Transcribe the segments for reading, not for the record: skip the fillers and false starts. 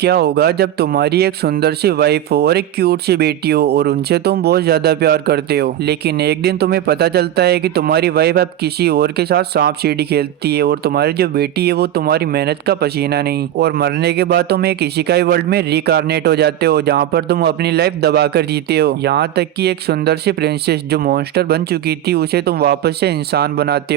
क्या होगा जब तुम्हारी एक सुंदर सी वाइफ हो और एक क्यूट सी बेटी हो और उनसे तुम बहुत ज्यादा प्यार करते हो, लेकिन एक दिन तुम्हें पता चलता है कि तुम्हारी वाइफ अब किसी और के साथ सांप सीढ़ी खेलती है और तुम्हारी जो बेटी है वो तुम्हारी मेहनत का पसीना नहीं, और मरने के बाद तुम एक इसी का ही वर्ल्ड में रिकारनेट हो जाते हो जहाँ पर तुम अपनी लाइफ दबाकर जीते हो। यहाँ तक कि एक सुंदर सी प्रिंसेस जो मॉन्स्टर बन चुकी थी उसे तुम वापस से इंसान बनाते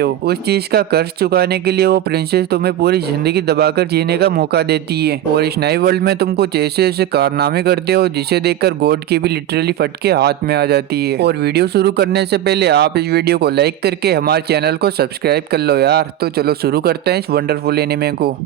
हो। उस चीज का कर्ज चुकाने के लिए वो प्रिंसेस तुम्हें पूरी जिंदगी दबाकर जीने का मौका देती है, और इस नए वर्ल्ड में तुम कुछ ऐसे ऐसे कारनामे करते हो जिसे देखकर गॉड की भी लिटरली फटके हाथ में आ जाती है। और वीडियो शुरू करने से पहले आप इस वीडियो को लाइक करके हमारे चैनल को सब्सक्राइब कर लो यार। तो चलो शुरू करते हैं इस वंडरफुल एनिमे को।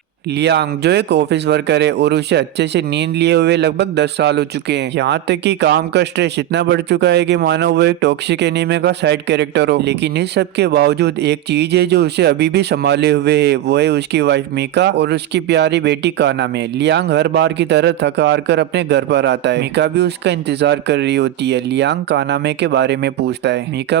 लियांग जो एक ऑफिस वर्कर है और उसे अच्छे से नींद लिए हुए लगभग 10 साल हो चुके हैं। यहाँ तक कि काम का स्ट्रेस इतना बढ़ चुका है कि मानो वो एक टॉक्सिक एनीमे का साइड कैरेक्टर हो। लेकिन इस सब के बावजूद एक चीज है जो उसे अभी भी संभाले हुए है, वो है उसकी वाइफ मीका और उसकी प्यारी बेटी कानामे। लियांग हर बार की तरह थक हार कर अपने घर पर आता है। मीका भी उसका इंतजार कर रही होती है। लियांग कानामे के बारे में पूछता है। मीका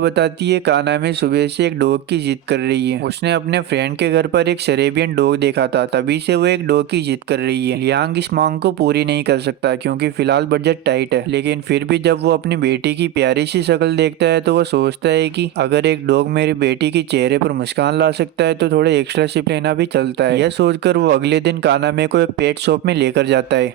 बताती है कानामे सुबह से एक डॉग की जिद कर रही है। उसने अपने फ्रेंड के घर पर एक शरेबियन डॉग देखा था, तभी से वो एक डॉग की जिद कर रही है। लियांग इस मांग को पूरी नहीं कर सकता क्योंकि फिलहाल बजट टाइट है, लेकिन फिर भी जब वो अपनी बेटी की प्यारी सी शक्ल देखता है तो वो सोचता है कि अगर एक डॉग मेरी बेटी के चेहरे पर मुस्कान ला सकता है तो थोड़े एक्स्ट्रा सिप लेना भी चलता है। यह सोचकर वो अगले दिन कानामे को एक पेट शॉप में लेकर जाता है।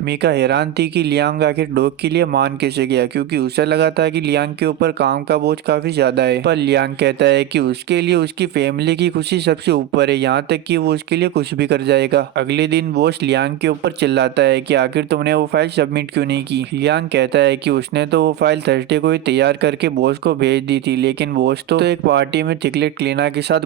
मीका हैरान थी कि लियांग आखिर डॉग के लिए मान कैसे गया, क्योंकि उसे लगा था कि लियांग के ऊपर काम का बोझ काफी ज्यादा है। पर लियांग कहता है कि उसके लिए उसकी फैमिली की खुशी सबसे ऊपर है, यहाँ तक कि वो उसके लिए कुछ भी कर जाएगा। अगले दिन बॉस लियांग के ऊपर चिल्लाता है कि आखिर तुमने वो फाइल सबमिट क्यों नहीं की। लियांग कहता है कि उसने तो वो फाइल थर्सडे को ही तैयार करके बॉस को भेज दी थी, लेकिन बॉस तो एक पार्टी में चिकलेट क्लीना के साथ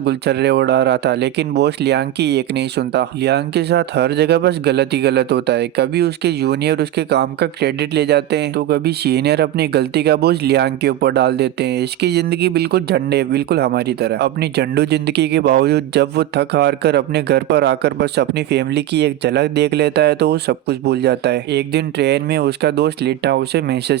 गुलछर्रे उड़ा रहा था। लेकिन बॉस लियांग की एक नहीं सुनता। लियांग के साथ हर जगह बस गलत ही गलत होता है। कभी उसके जूनियर उसके काम का क्रेडिट ले जाते हैं तो कभी सीनियर अपनी गलती का बोझ लियांग के ऊपर डाल देते हैं। इसकी जिंदगी बिल्कुल झंडे, बिल्कुल हमारी तरह। अपनी झंडू जिंदगी के बावजूद जब वो थक हार कर अपने घर पर आकर बस अपनी फैमिली की एक झलक देख लेता है तो वो सब कुछ भूल जाता है। एक दिन ट्रेन में उसका दोस्त लिट्टा उसे मैसेज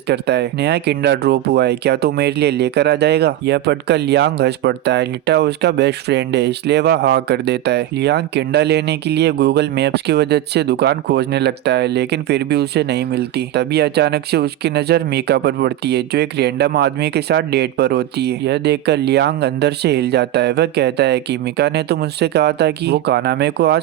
करता है, नया किंडर ड्रॉप हुआ है, क्या तू मेरे लिए लेकर आ जाएगा। यह पढ़कर लियांग हंस पड़ता है। लिट्टा उसका बेस्ट फ्रेंड है इसलिए वह हाँ कर देता है। लियांग किंडा लेने के लिए गूगल मैप्स की वजह से दुकान खोजने लगता है, लेकिन फिर भी उसे नहीं मिलती। तभी अचानक से उसकी नजर मीका पर पड़ती है जो एक रैंडम आदमी के साथ डेट पर होती है। यह देखकर लियांग अंदर से हिल जाता है। वह कहता है कि मीका ने तो मुझसे कहा था कि वो कानामे को आज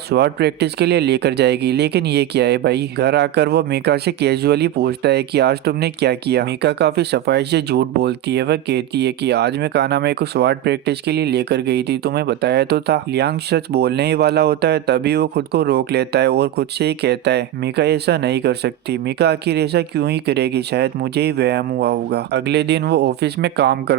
स्वॉर्ड प्रैक्टिस के लिए लेकर जाएगी, लेकिन ये क्या है भाई। घर आकर वो मीका से कैजुअली पूछता है कि आज तुमने क्या किया। मीका काफी सफाई से झूठ बोलती है। वह कहती है कि आज मैं कानामे को स्वॉर्ड प्रैक्टिस के लिए लेकर गई थी, तुम्हें बताया तो था। लियांग सच बोलने ही वाला होता है तभी वो खुद को रोक लेता है और खुद से ही कहता है मीका ऐसा नहीं कर सकती। मीका आखिर ऐसा क्यों ही करेगी, शायद मुझे ही वहम हुआ होगा। अगले दिन वो ऑफिस में काम कर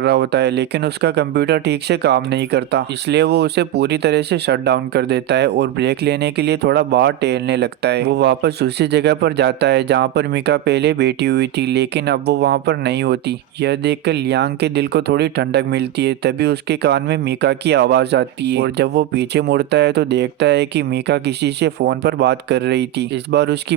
रहा होता है, लेकिन उसका कंप्यूटर ठीक से काम नहीं करता, इसलिए वो उसे पूरी तरह से शट डाउन कर देता है और ब्रेक लेने के लिए थोड़ा बाहर टहलने लगता है। वो वापस उसी जगह पर जाता है जहाँ पर मीका पहले बैठी हुई थी, लेकिन अब वो वहाँ पर नहीं होती। यह देखकर लियांग के दिल को थोड़ी ठंडक मिलती है। तभी उसके कान में मीका की आवाज आती है और जब वो पीछे मुड़ता है तो देखता है कि मीका किसी से फोन पर बात कर रही थी। इस बार उसकी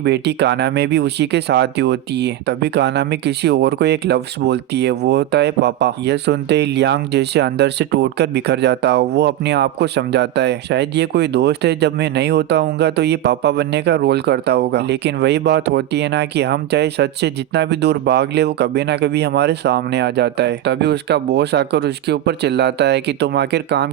बेटी काना में भी उसी के साथ ही होती है। तभी काना में किसी और को एक लफ्ज बोलती है, वो होता है पापा। यह सुनते ही लियांग जैसे अंदर से टूटकर बिखर जाता हो। वो अपने आप को समझाता है शायद ये कोई दोस्त है, जब मैं नहीं होता हूँगा तो ये पापा बनने का रोल करता होगा। लेकिन वही बात होती है ना कि हम चाहे सच से जितना भी दूर भाग ले वो कभी ना कभी हमारे सामने आ जाता है। तभी उसका बॉस आकर उसके ऊपर चिल्लाता है कि तुम आखिर काम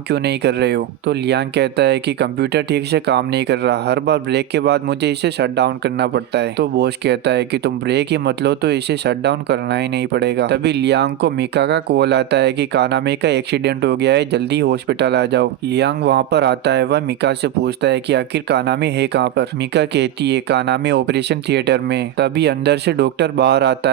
क्यों नहीं कर रहे हो। तो लियांग कहता है कि कंप्यूटर ठीक से काम नहीं कर रहा, हर बार ब्रेक के बाद मुझे इसे शट डाउन करना पड़ता है। तो बॉस कहता है कि तुम ब्रेक ही मत लो तो इसे शट डाउन करना ही नहीं पड़ेगा। तभी लियांग को मीका का कॉल आता है कि कानामे का एक्सीडेंट हो गया है, जल्दी हॉस्पिटल आ जाओ। लियांग वहाँ पर आता है। वह मीका से पूछता है कि आखिर कानामे है कहाँ पर। मीका कहती है कानामे ऑपरेशन थिएटर में। तभी अंदर से डॉक्टर बाहर आता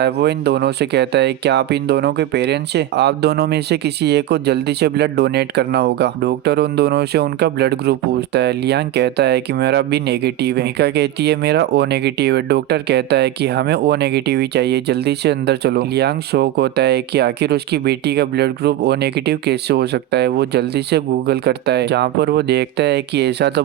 है। वो इन दोनों से कहता है क्या आप इन दोनों के पेरेंट्स हैं, आप दोनों में से किसी एक को जल्दी से ब्लड डोनेट करना होगा। डॉक्टर उन दोनों से उनका ब्लड ग्रुप पूछता है। लियांग कहता है कि मेरा बी नेगेटिव है। मीका कहती है मेरा ओ नेगेटिव है। डॉक्टर कहता है कि हमें ओ नेगेटिव ही चाहिए, जल्दी से अंदर चलो। लियांग शॉक होता है कि आखिर उसकी बेटी का ब्लड ग्रुप ओ नेगेटिव कैसे हो सकता है। वो जल्दी से गूगल करता है, जहाँ पर वो देखता है कि ऐसा तो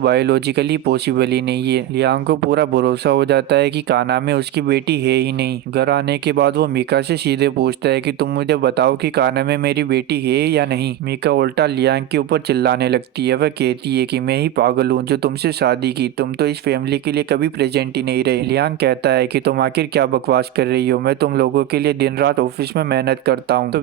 बायोलॉजिकली पॉसिबल ही नहीं है। लियांग को पूरा भरोसा हो जाता है कि कानामे उसकी बेटी है ही नहीं। घर आने के बाद वो मीका से सीधे पूछता है कि तुम मुझे बताओ कि कानामे मेरी बेटी है या नहीं। मीका उल्टा लियांग के ऊपर चिल्लाने लगती है। वह कहती है कि मैं ही पागल हूँ जो तुमसे शादी की, तुम तो इस फैमिली के लिए कभी प्रेजेंट ही नहीं रहे। लियांग कहता है कि तुम आखिर क्या बकवास कर रही हो, मैं तुम लोगों के लिए दिन रात ऑफिस में मेहनत करता हूँ। तो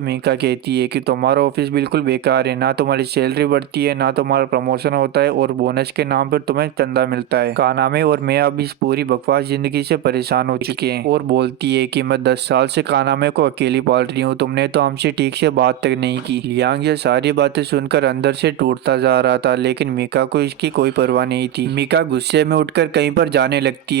मीका कहती है कि तुम्हारा ऑफिस बिल्कुल बेकार है, ना तुम्हारी सैलरी बढ़ती है, ना तुम्हारा प्रमोशन होता है, और बोनस के नाम पर तुम्हें चंदा मिलता है। कानामे और मैं अब इस पूरी बकवास जिंदगी से परेशान हो चुके हैं। और बोलती है कि मैं 10 साल से कानामे को अकेली पाल रही हूँ, तुमने तो हमसे ठीक से बात तक नहीं की। लियांग ये सारी बातें सुनकर अंदर से टूटता जा रहा था, लेकिन मीका को इसकी कोई परवाह नहीं थी। मीका गुस्से में उठकर कहीं पर जाने लगती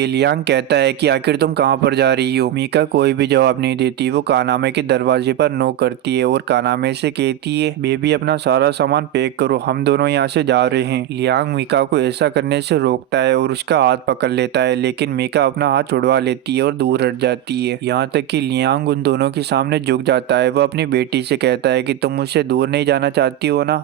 है। लियांग कहता है कि आखिर तुम कहाँ पर जा रही हो। मीका कोई भी जवाब नहीं देती। वो कानामे के दरवाजे पर नॉक करती है और कानामे से कहती है, बेबी अपना सारा सामान पैक करो, हम दोनों यहाँ से जा रहे हैं। लियांग मीका को ऐसा करने से रोकता है और उसका हाथ पकड़ लेता है, लेकिन मीका अपना हाथ छुड़वा लेती है और दूर हट जाती है। यहाँ तक कि लियांग उन दोनों के सामने झुक जाता है। वह अपनी बेटी से कहता है कि तुम मुझसे दूर नहीं जाना चाहती हो ना।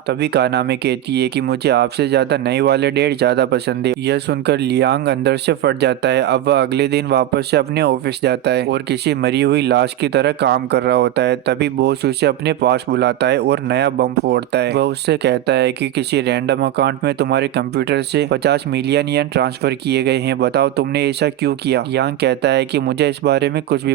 तभी कानामे कहती है कि मुझे आपसे ज्यादा नए वाले डेट ज्यादा पसंद है। यह सुनकर लियांग अंदर से फट जाता है। अब वह अगले दिन वापस से अपने ऑफिस जाता है और किसी मरी हुई लाश की तरह काम कर रहा होता है। तभी बॉस उसे अपने पास बुलाता है और नया बम फोड़ता है। वह उससे कहता है कि किसी रैंडम अकाउंट में तुम्हारे कंप्यूटर से 50 मिलियन येन ट्रांसफर किए गए हैं, बताओ तुमने ऐसा क्यों किया। लियांग कहता है कि मुझे इस बारे में कुछ भी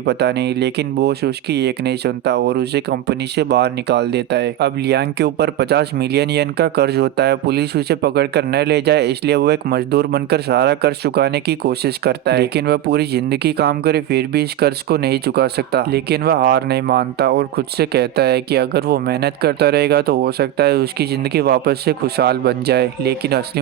पता नहीं, लेकिन बॉस उसकी एक नहीं सुनता और उसे कंपनी से बाहर निकाल देता है। अब लियांग के ऊपर 50 मिलियन येन का कर्ज होता है। पुलिस उसे पकड़कर न ले जाए इसलिए वो एक मजदूर बनकर सारा कर्ज चुकाने की कोशिश करता है, लेकिन वह पूरी जिंदगी काम करे फिर भी इस कर्ज को नहीं चुका सकता। लेकिन वह हार नहीं मानता और खुद से कहता है कि अगर वो मेहनत करता रहेगा तो हो सकता है उसकी जिंदगी वापस से खुशहाल बन जाए। लेकिन असली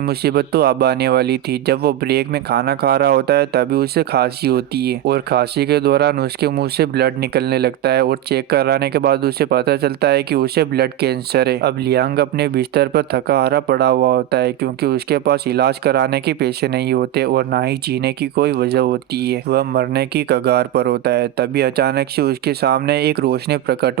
मुसीबत तो अब आने वाली थी। जब वो ब्रेक में खाना खा रहा होता है तभी उसे खांसी होती है और खांसी के दौरान उसके मुंह से ब्लड निकलने लगता है और चेक कराने के बाद उसे पता चलता है कि उसे ब्लड कैंसर है। अब लियांग अपने बिस्तर पर थका हारा पड़ा हुआ होता है क्योंकि उसके पास इलाज कराने के पैसे नहीं होते और ना ही जीने की कोई वजह होती है। वह मरने की कगार पर होता है। तभी अचानक से उसके सामने एक रोशनी प्रकट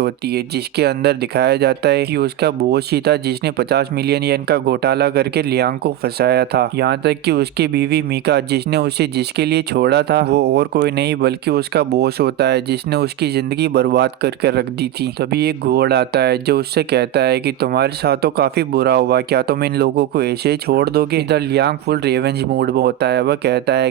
होती है जिसके अंदर दिखाया जाता है कि उसका बॉस ही था जिसने 50 मिलियन येन का घोटाला करके लियांग को फंसाया था। यहाँ तक कि उसकी बीवी मीका जिसने उसे जिसके लिए छोड़ा था वो और कोई नहीं बल्कि उसका बॉस होता है जिसने उसकी जिंदगी बर्बाद करके रख दी थी। तभी एक घोड़ आता है जो उससे कहता है कि तुम्हारे साथ तो काफी बुरा हुआ, क्या तुम इन लोगों को ऐसे ही छोड़ दोगे। इधर लियांग फुल रिवेंज मूड में होता है। वह कहता है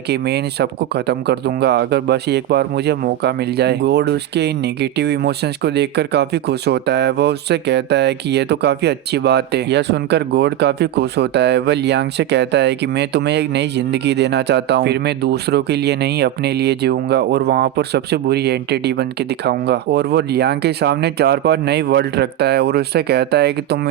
कि मैं इन सबको खत्म कर दूंगा अगर बस एक बार मुझे मौका मिल जाए। गॉड उसके इन नेगेटिव इमोशंस को देखकर काफी खुश होता है। वह उससे कहता है कि यह तो काफी अच्छी बात है। यह सुनकर गॉड काफी खुश होता है। वह लियांग से कहता है कि मैं तुम्हें एक नई जिंदगी देना चाहता हूँ, फिर मैं दूसरों के लिए नहीं अपने लिए जीऊंगा और वहाँ पर सबसे बुरी एंटिटी बन के दिखाऊंगा। और वो लियांग के सामने 4-5 नई वर्ल्ड रखता है और उससे कहता है कि तुम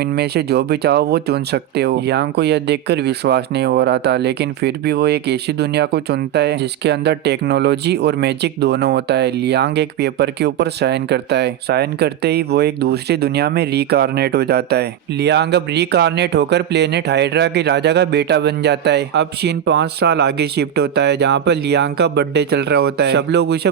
इनमें से जो भी चाहो वो चुन सकते हो। लियांग को यह देखकर विश्वास नहीं हो रहा था, लेकिन फिर भी वो एक ऐसी दुनिया को चुनता है जिसके अंदर टेक्नोलॉजी और मैजिक दोनों होता है। लियांग एक पेपर के ऊपर साइन करता है। साइन करते ही वो एक दूसरी दुनिया में रिकारनेट हो जाता है। लियांग अब रिकारनेट होकर प्लेनेट हाइड्रा के राजा का बेटा बन जाता है। अब सीन 5 साल आगे शिफ्ट होता है जहाँ पर लियांग का बर्थडे चल रहा होता है। सब लोग उसे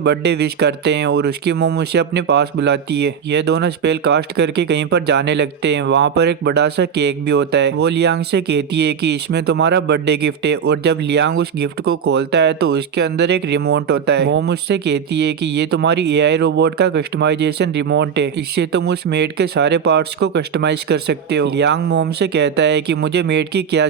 बर्थडे विश करते हैं और उसकी मॉम उसे अपने पास बुलाती है। ये दोनों स्पेल कास्ट करके कहीं पर जाने लगते हैं। वहाँ पर एक बड़ा सा केक भी होता है। वो लियांग से कहती है कि इसमें तुम्हारा बर्थडे गिफ्ट है और जब लियांग उस गिफ्ट को खोलता है तो उसके अंदर एक रिमोट होता है। मॉम उससे कहती है कि ये तुम्हारी एआई रोबोट का कस्टमाइजेशन रिमोट है, इससे तुम उस मेड के सारे पार्ट्स को कस्टमाइज कर सकते हो। लियांग मॉम से कहता है कि मुझे मेड की क्या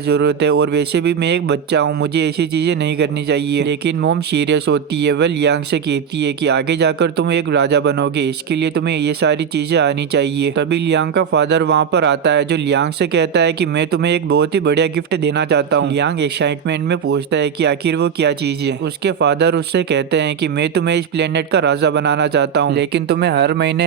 जरूरत है और वैसे भी मैं एक बच्चा हूँ, मुझे ऐसी चीजें नहीं करनी चाहिए। लेकिन मॉम सीरियस होती है। वह लियांग से कहती है कि आगे जाकर तुम एक राजा बनोगे, इसके लिए तुम्हें ये सारी चीजें आनी चाहिए। तभी लियांग का फादर वहाँ पर आता है जो लियांग से कहता है कि मैं तुम्हें एक बहुत ही बढ़िया गिफ्ट देना चाहता हूँ। लियांग एक्साइटमेंट में पूछता है कि आखिर वो क्या चीज है। उसके फादर उससे कहते हैं कि मैं तुम्हें इस प्लेनेट का राजा बनाना चाहता हूँ, लेकिन तुम्हें हर महीने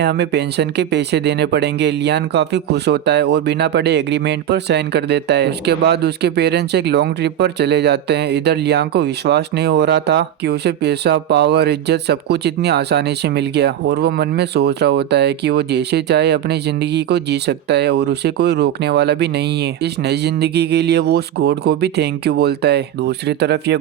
हमें पेंशन के पैसे देने पड़ेंगे। लियांग काफी खुश होता है और बिना पढ़े एग्रीमेंट पर साइन कर देता है। उसके बाद उसके पेरेंट्स एक लॉन्ग ट्रिप पर चले जाते हैं। इधर लियांग को विश्वास नहीं हो रहा था कि उसे पैसा, पावर, इज्जत सब कुछ इतनी आसानी से मिल गया और वो मन में सोच रहा होता है कि वो जैसे चाहे अपनी जिंदगी को जी सकता है और उसे कोई रोकने वाला भी नहीं है। इस नई जिंदगी के लिए वो उस गॉड को भी थैंक यू बोलता है। दूसरी तरफ ये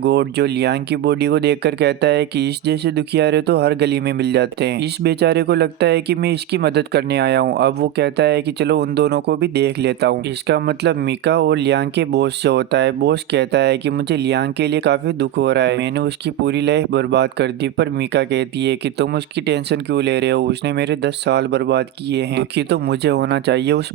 गॉड जो लियांग की बॉडी को देखकर कहता है कि इस जैसे दुखियारे तो हर गली में मिल जाते हैं। इस बेचारे को लगता है कि मैं इसकी मदद करने आया हूँ। अब वो कहता है कि चलो उन दोनों को भी देख लेता हूँ। इसका मतलब मीका और लियांग के बॉस से होता है। बॉस कहता कहता है कि मुझे लियांग के लिए काफी दुख हो रहा है, मैंने उसकी पूरी लाइफ बर्बाद कर दी। पर मीका कहती है कि तुम उसकी टेंशन क्यों ले रहे हो, उसने मेरे 10 साल बर्बाद किए हैं, दुखी तो मुझे होना चाहिए उस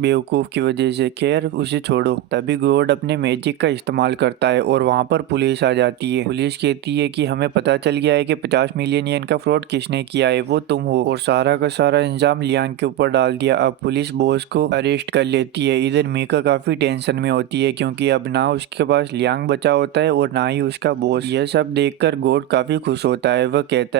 बेवकूफ की वजह से। खैर उसे छोड़ो। तभी गॉड अपने मैजिक का इस्तेमाल करता है और वहाँ पर पुलिस आ जाती है। पुलिस कहती है कि हमें पता चल गया है कि 50 मिलियन येन का फ्रॉड किसने किया है, वो तुम हो, और सारा का सारा इंजाम लियांग के ऊपर डाल दिया। अब पुलिस बॉस को अरेस्ट कर लेती है। इधर मीका काफी टेंशन में होती है क्योंकि अब ना उसके पास लियांग बचा होता है और ना ही उसका बॉस। यह सब देखकर गॉड काफी खुश होता है। वह कहता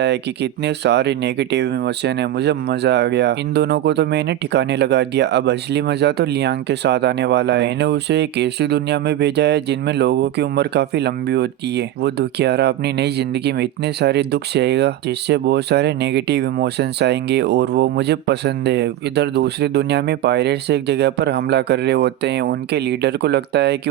है कि कितने सारे नेगेटिव इमोशन है, मुझे मजा आ गया, इन दोनों को तो मैंने ठिकाने लगा दिया। अब असली मजा तो लियांग के साथ आने वाला है। मैंने उसे एक ऐसी दुनिया में भेजा है जिनमें लोगों की उम्र काफी लंबी होती है। वो दुखियारा अपनी नई जिंदगी में इतने सारे दुख सहेगा जिससे बहुत सारे नेगेटिव इमोशंस आएंगे और वो मुझे पसंद है। इधर दूसरी दुनिया में पायरेट्स एक जगह पर हमला कर रहे होते हैं। उनके लीडर को लगता है कि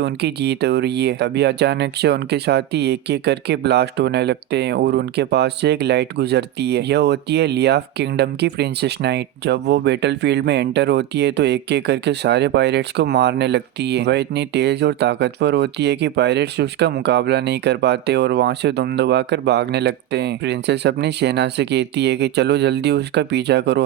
उनकी जीत हो रही है। तभी अचानक से उनके साथी एक एक करके ब्लास्ट होने लगते हैं और उनके पास से एक लाइट गुजरती है। यह होती है लियाफ किंगडम की प्रिंसेस नाइट। जब वो बैटलफील्ड में एंटर होती है तो एक एक करके सारे पायरेट्स को मारने लगती है। वह इतनी तेज और ताकतवर होती है कि पायरेट्स उसका मुकाबला नहीं कर पाते और वहाँ से दुम दबाकर भागने लगते हैं। प्रिंसेस अपनी सेना से कहती है कि चलो जल्दी उसका पीछा करो,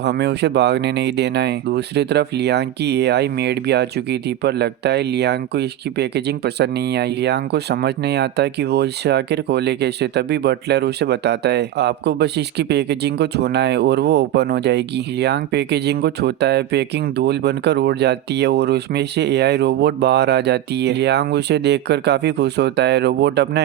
हमें उसे भागने नहीं देना है। दूसरी तरफ लियांग की एआई मेड भी आ चुकी थी, पर लगता है लियांग को इसकी पैकेजिंग पसंद नहीं आई। लियांग को समझ नहीं आता कि वो इसे आखिर खोले कैसे। तभी बटलर उसे बताता है आपको बस इसकी पैकेजिंग को छूना है और वो ओपन हो जाएगी। लियांग पैकेजिंग को छूता है, पैकिंग धूल बनकर उड़ जाती है और उसमें से एआई रोबोट बाहर आ जाती है। लियांग उसे देखकर काफी खुश होता है। रोबोट अपना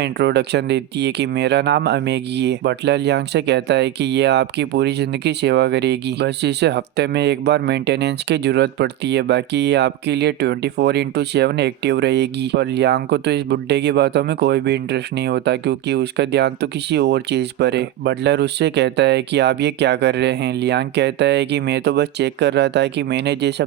इंट्रोडक्शन देती है कि मेरा नाम अमेगी है। बटलर लियांग से कहता है कि ये आपकी पूरी जिंदगी सेवा करेगी, बस इसे हफ्ते में एक बार मेंटेनेंस की जरूरत पड़ती है, बाकी ये आपके लिए 24/7 एक्टिव रहेगी। पर लियांग को तो इस बुड्ढे की बातों में कोई भी इंटरेस्ट नहीं होता क्योंकि उसका ध्यान तो किसी और चीज पर है। बटलर उससे कहता है कि आप ये क्या कर रहे हैं। लियांग कहता है कि मैं तो बस चेक कर रहा था कि मैंने जैसा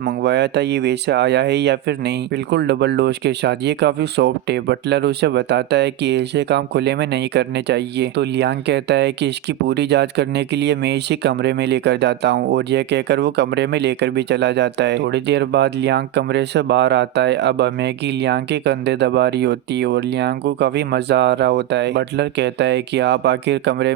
मंगवाया था ये वैसा आया है या फिर नहीं, बिल्कुल डबल डोज के साथ, ये काफी सॉफ्ट है। बटलर उसे बताता है कि ऐसे काम खुले में नहीं करने चाहिए। तो लियांग कहता है कि इसकी पूरी जांच करने के लिए मैं इसे कमरे में लेकर जाता हूँ, और यह कहकर वो कमरे में लेकर भी चला जाता है। थोड़ी देर बाद लियांग कमरे से बाहर आता है। अब अमेगी लियांग के कंधे दबा रही होती है और लियांग को काफी मजा आ रहा होता है। बटलर कहता है कि आप आखिर कमरे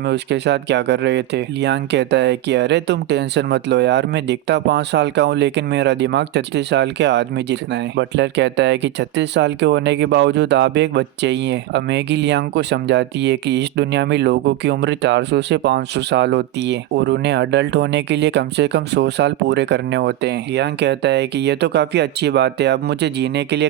में उसके साथ क्या कर रहे थे। लियांग कहता है कि अरे तुम टेंशन मत लो यार, मैं दिखता 5 साल का हूँ लेकिन मेरा दिमाग 36 साल के आदमी जितना है। बटलर कहता है कि 36 साल के होने के बावजूद आप एक बच्चे ही हैं। अमेगी लियांग को समझाती है कि इस दुनिया में लोगों की उम्र 400 से 500 साल होती है और उन्हें अडल्ट होने के लिए कम से कम 100 साल पूरे करने होते हैं। लियांग कहता है कि यह तो काफी अच्छी बात है, अब मुझे जीने के लिए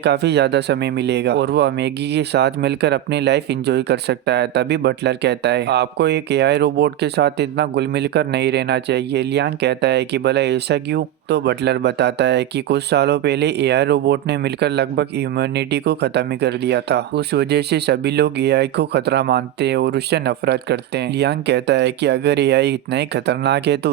काफी ज्यादा समय मिलेगा और वो अमेगी के साथ मिलकर अपनी लाइफ एंजॉय कर सकता है। तभी बटलर कहता है आपको एक एआई रोबोट के साथ इतना घुल मिलकर नहीं रहना चाहिए। लियांग कहता है कि भला ऐसा क्यों। तो बटलर बताता है कि कुछ सालों पहले एआई रोबोट ने मिलकर लगभग ह्यूमैनिटी को खत्म ही कर दिया था। उस वजह से सभी लोग एआई को खतरा मानते हैं और उससे नफरत करते हैं। लियांग कहता है कि अगर एआई इतना ही खतरनाक है तो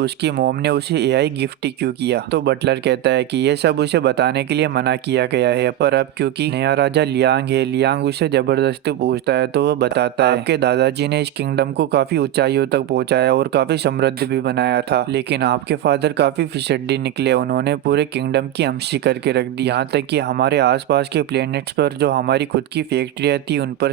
उसकी मॉम ने उसे एआई गिफ्ट क्यों किया। तो बटलर कहता है कि यह सब उसे बताने के लिए मना किया गया है, पर अब क्योंकि नया राजा लियांग है, लियांग उसे जबरदस्ती पूछता है तो वह बताता है आपके दादाजी ने इस किंगडम को काफी ऊंचाइयों तक पहुंचाया और काफी समृद्ध भी बनाया था, लेकिन आपके फादर काफी फिसड्डी निकले। उन्होंने पूरे किंगडम की अमसी करके रख दी, यहाँ तक कि हमारे आसपास के प्लेनेट्स पर जो हमारी खुद की फैक्ट्रियां थी उन पर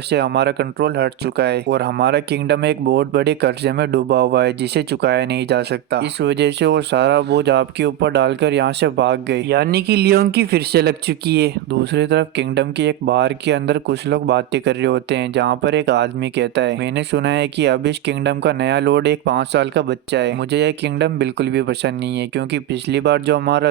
से हमारा कंट्रोल हट चुका है और हमारा किंगडम एक बहुत बड़े कर्जे में डूबा हुआ है जिसे चुकाया नहीं जा सकता। इस वजह से वो सारा बोझ आपके ऊपर डालकर यहाँ से भाग गए। यानी कि लियोंग की फिर से लग चुकी है। दूसरी तरफ किंगडम की एक बार के अंदर कुछ लोग बातें कर रहे होते हैं, जहाँ पर एक आदमी कहता है मैंने सुना है कि अब इस किंगडम का नया लॉर्ड एक 5 साल का बच्चा है। मुझे यह किंगडम बिल्कुल भी पसंद नहीं है क्योंकि पिछली बार जो हमारा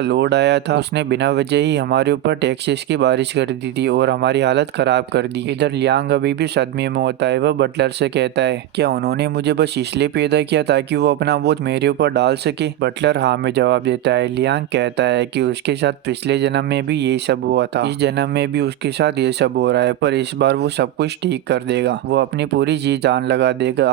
लॉर्ड आया था उसने बिना वजह ही हमारे ऊपर टैक्सेस की बारिश कर दी थी और हमारी हालत खराब कर दी। इधर लियांग अभी भी सदमे में होता है। वह बटलर से कहता है क्या उन्होंने मुझे बस इसलिए पैदा किया ताकि वो अपना बोझ मेरे ऊपर डाल सके। बटलर हाँ में जवाब देता है। लियांग कहता है कि उसके साथ पिछले जन्म में भी यही सब हुआ था, इस जन्म में भी उसके साथ ये सब हो रहा है, पर इस बार वो सब कुछ ठीक कर देगा। वो अपनी पूरी जी जान लगा देगा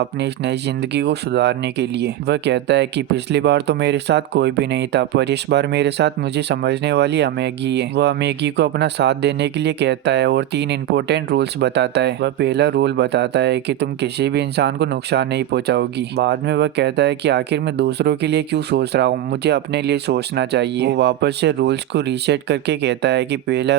अपनी इस नई जिंदगी को सुधारने के लिए। वह कहता है कि पिछली बार तो मेरे साथ कोई भी नहीं था, पर इस बार मेरे साथ मुझे समझने वाली अमेगी है। वह अमेगी को अपना साथ देने के लिए कहता है और 3 इंपॉर्टेंट रूल्स बताता है। वह पहला रूल बताता है कि तुम किसी भी इंसान को नुकसान नहीं पहुंचाओगी। बाद में वह कहता है कि आखिर मैं दूसरों के लिए क्यों सोच रहा हूँ, मुझे अपने लिए सोचना चाहिए। वो वापस से रूल्स को रीसेट करके कहता है कि पहला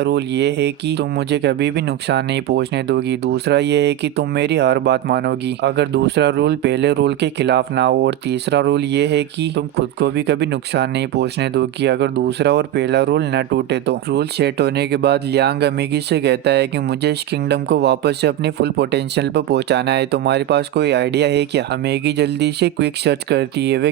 रूल ये है कि तुम मुझे कभी भी नुकसान नहीं पहुंचने दोगी। दूसरा ये है कि तुम मेरी हर बात मानोगी अगर दूसरा रूल पहले रूल के खिलाफ ना हो। और तीसरा रूल ये है कि तुम खुद को भी कभी नुकसान नहीं पहुंचने दोगी अगर दूसरा और पहला रूल न टूटे तो। रूल सेट होने के बाद लियांग अमेगी से कहता है कि मुझे इस किंगडम को वापस से अपने फुल पोटेंशियल पर पहुंचाना है। तुम्हारे पास कोई आइडिया है क्या? अमेगी जल्दी से क्विक सर्च करती है। वह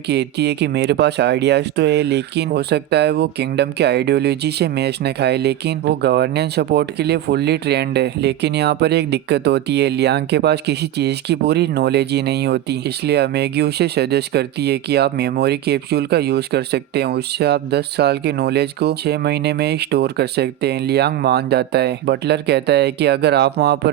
कहती है कि मेरे पास आइडियाज तो है, लेकिन हो सकता है वो किंगडम के आइडियोलॉजी से मैच न खाए, लेकिन वो गवर्नेंस सपोर्ट के लिए फुल्ली ट्रेंड है। लेकिन यहाँ पर एक दिक्कत होती है, लियांग के पास किसी चीज की पूरी नॉलेज ही नहीं होती। इसलिए अमेगी उसे सजेस्ट करती है कि आप मेमोरी कैप्सूल का यूज कर सकते हैं। उससे आप 10 साल की नॉलेज को 6 महीने में ही स्टोर कर सकते हैं। लियांग मान जाता है। बटलर कहता है कि अगर आप वहाँ पर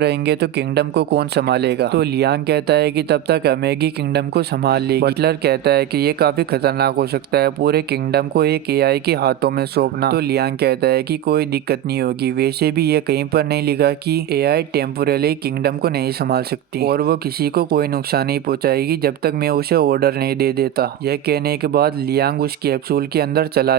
रहेंगे तो किंगडम को कौन संभालेगा? तो लियांग कहता है कि तब तक अमेगी किंगडम को संभाल लेगी। बटलर कहता है कि ये काफी खतरनाक हो सकता है, पूरे किंगडम को एक एआई के हाथों में सौंपना। तो लियांग कहता है कि कोई दिक्कत नहीं होगी, वैसे भी ये कहीं पर नहीं लिखा कि एआई टेम्पोरली किंगडम को नहीं संभाल सकती और वो किसी को कोई नुकसान नहीं पहुंचाएगी जब तक मैं उसे ऑर्डर नहीं दे देता। यह कहने के बाद लियांग उस कैप्सूल के अंदर चला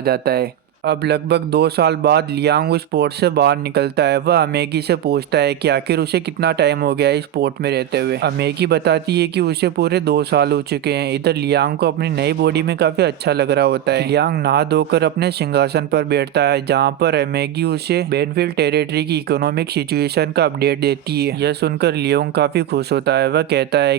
जाता है। अब लगभग 2 साल बाद लियांग उस पोर्ट से बाहर निकलता है। वह अमेगी से पूछता है कि आखिर उसे कितना टाइम हो गया इस पोर्ट में रहते हुए। अमेगी बताती है कि उसे पूरे 2 साल हो चुके हैं। इधर लियांग को अपनी नई बॉडी में काफी अच्छा लग रहा होता है। लियांग नहा धोकर अपने सिंहासन पर बैठता है, जहाँ पर अमेगी उसे बेनफील्ड टेरिटरी की इकोनॉमिक सिचुएशन का अपडेट देती है। यह सुनकर लियांग काफी खुश होता है। वह कहता है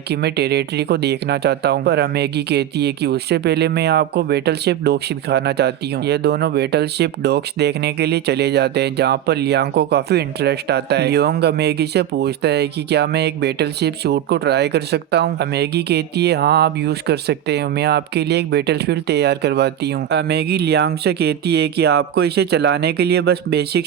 कि मैं टेरिटरी को देखना चाहता हूँ, पर अमेगी कहती है कि उससे पहले मैं आपको बैटलशिप डॉक्स दिखाना चाहती हूँ। यह दोनों बैटलशिप डॉग्स देखने के लिए चले जाते हैं, जहाँ पर लियांग को काफी इंटरेस्ट आता है। लियांग अमेगी से पूछता है कि क्या मैं एक बैटलशिप सूट को ट्राई कर सकता हूँ? अमेगी कहती है हाँ, आप यूज कर सकते हैं, मैं आपके लिए एक बैटलफील्ड तैयार करवाती हूँ। अमेगी लियांग से कहती है कि आपको इसे चलाने के लिए बस बेसिक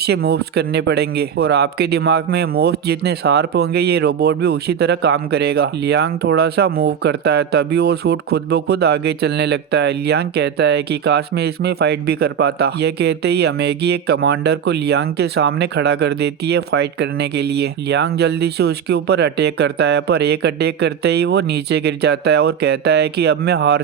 से मूव्स करने पड़ेंगे और आपके दिमाग में मूव्स जितने शार्प होंगे ये रोबोट भी उसी तरह काम करेगा। लियांग थोड़ा सा मूव करता है, तभी वो सूट खुद ब खुद आगे चलने लगता है। लियांग कहता है कि काश मैं इसमें फाइट भी कर पाता। यह कहते ही अमेगी एक कमांडर को लियांग के सामने खड़ा कर देती है फाइट करने के लिए। लियांग जल्दी से उसके ऊपर अटैक करता है, पर एक अटैक करते ही वो नीचे गिर जाता है और कहता है कि अब मैं हार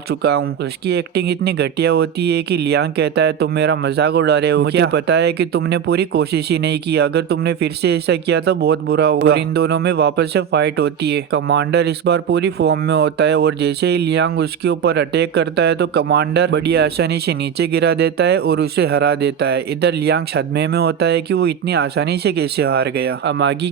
चुका हूँ। उसकी एक्टिंग इतनी घटिया होती है कि लियांग कहता है तुम मेरा मजाक उड़ा रहे हो, मुझे पता है कि तुमने पूरी कोशिश ही नहीं की, अगर तुमने फिर से ऐसा किया तो बहुत बुरा होगा। और इन दोनों में वापस से फाइट होती है। कमांडर इस बार पूरी फॉर्म में होता है और जैसे ही लियांग उसके ऊपर अटैक करता है तो कमांडर बड़ी आसानी से नीचे गिरा देता है और उसे हरा देता है। इधर लियांग सदमे में होता है कि वो इतनी आसानी से कैसे हार गया। अमागी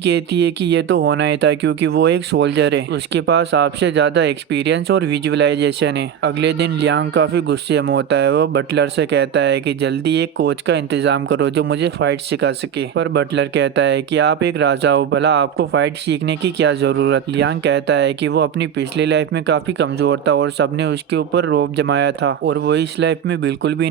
कहती है कि ये तो होना ही था क्योंकि वो एक सोल्जर है, उसके पास आपसे ज्यादा एक्सपीरियंस और विजुअलाइजेशन है। अगले दिन लियांग काफी गुस्से में होता है। वो बटलर से कहता है कि जल्दी एक कोच का इंतजाम करो जो मुझे फाइट सिखा सके, पर बटलर कहता है कि आप एक राजा हो, भला आपको फाइट सीखने की क्या जरूरत। लियांग कहता है कि वो अपनी पिछली लाइफ में काफी कमजोर था और सबने उसके ऊपर रोब जमाया था और वो इस लाइफ में बिल्कुल भी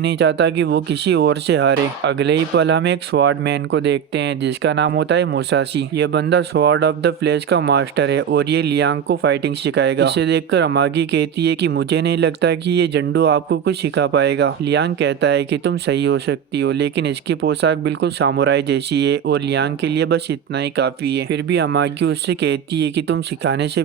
नहीं चाहता कि वो किसी और से हारे। अगले ही पल हम एक स्वॉर्ड मैन को देखते हैं जिसका नाम होता है मुसाशी। ये बंदा स्वॉर्ड ऑफ द फ्लैश का मास्टर है और ये लियांग को फाइटिंग सिखाएगा। इसे देखकर अमागी कहती है कि मुझे नहीं लगता कि ये जंडू आपको कुछ सिखा पाएगा। लियांग कहता है कि तुम सही हो सकती हो, लेकिन इसकी पोशाक बिल्कुल सामुराई जैसी है और लियांग के लिए बस इतना ही काफी है। फिर भी अमागी उससे कहती है कि तुम सिखाने से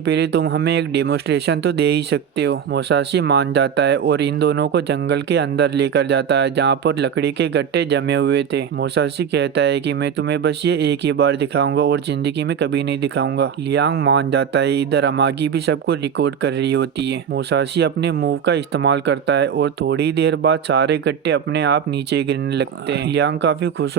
पहले तुम हमें एक डेमोस्ट्रेशन तो दे ही सकते हो। मुसाशी मान जाता है और इन दोनों को जंगल के अंदर लेकर जाता है जहाँ पर लकड़ी के गट्टे जमे हुए थे। मुसाशी कहता है कि मैं तुम्हें बस ये एक ही बार दिखाऊंगा और जिंदगी में कभी नहीं दिखाऊंगा। लियांग मान जाता है। इधर अमागी भी सबको रिकॉर्ड कर रही होती है। मुसाशी अपने मूव का इस्तेमाल करता है और थोड़ी देर बाद सारे गट्टे अपने आप नीचे गिरने लगते हैं। लियांग काफी खुश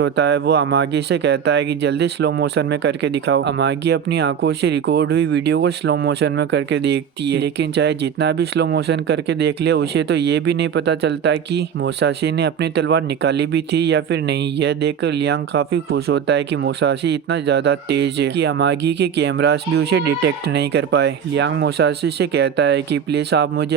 होता है। वो अमागी से कहता है कि जल्दी स्लो मोशन में करके दिखाओ। अमागी अपनी आंखों से रिकॉर्ड हुई वीडियो को स्लो मोशन में करके देखती है, लेकिन चाहे जितना भी स्लो मोशन करके देख ले उसे तो ये भी नहीं पता चलता कि मुसाशी ने अपनी तलवार बाहर निकाली भी थी या फिर नहीं। यह देखकर लियांग काफी खुश होता है कि मुसाशी इतना ज्यादा तेज है कि अमागी के कैमरास भी उसे डिटेक्ट नहीं कर पाए। लियांग मुसाशी से कहता है कि प्लीज आप मुझे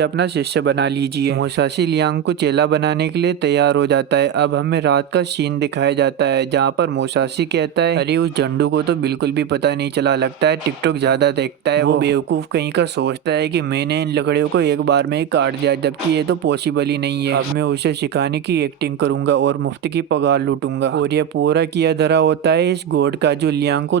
अपना शिष्य बना लीजिए। मुसाशी लियांग को चेला बनाने के लिए तैयार हो जाता है। अब हमें रात का सीन दिखाया जाता है जहाँ पर मुसाशी कहता है, अरे उस झंडू को तो बिल्कुल भी पता नहीं चला, लगता है टिकटॉक ज्यादा देखता है। वो बेवकूफ कहीं का सोचता है कि मैंने इन लकड़ियों को एक बार में ही काट दिया, जबकि ये तो पॉसिबल ही नहीं है। अब मैं उसे सिखाने की एक्टिंग करूंगा और मुफ्त की पगार लूटूंगा। और यह पूरा किया धरा होता है इस गॉड का जो लियांग को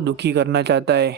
दुखी करना चाहता है।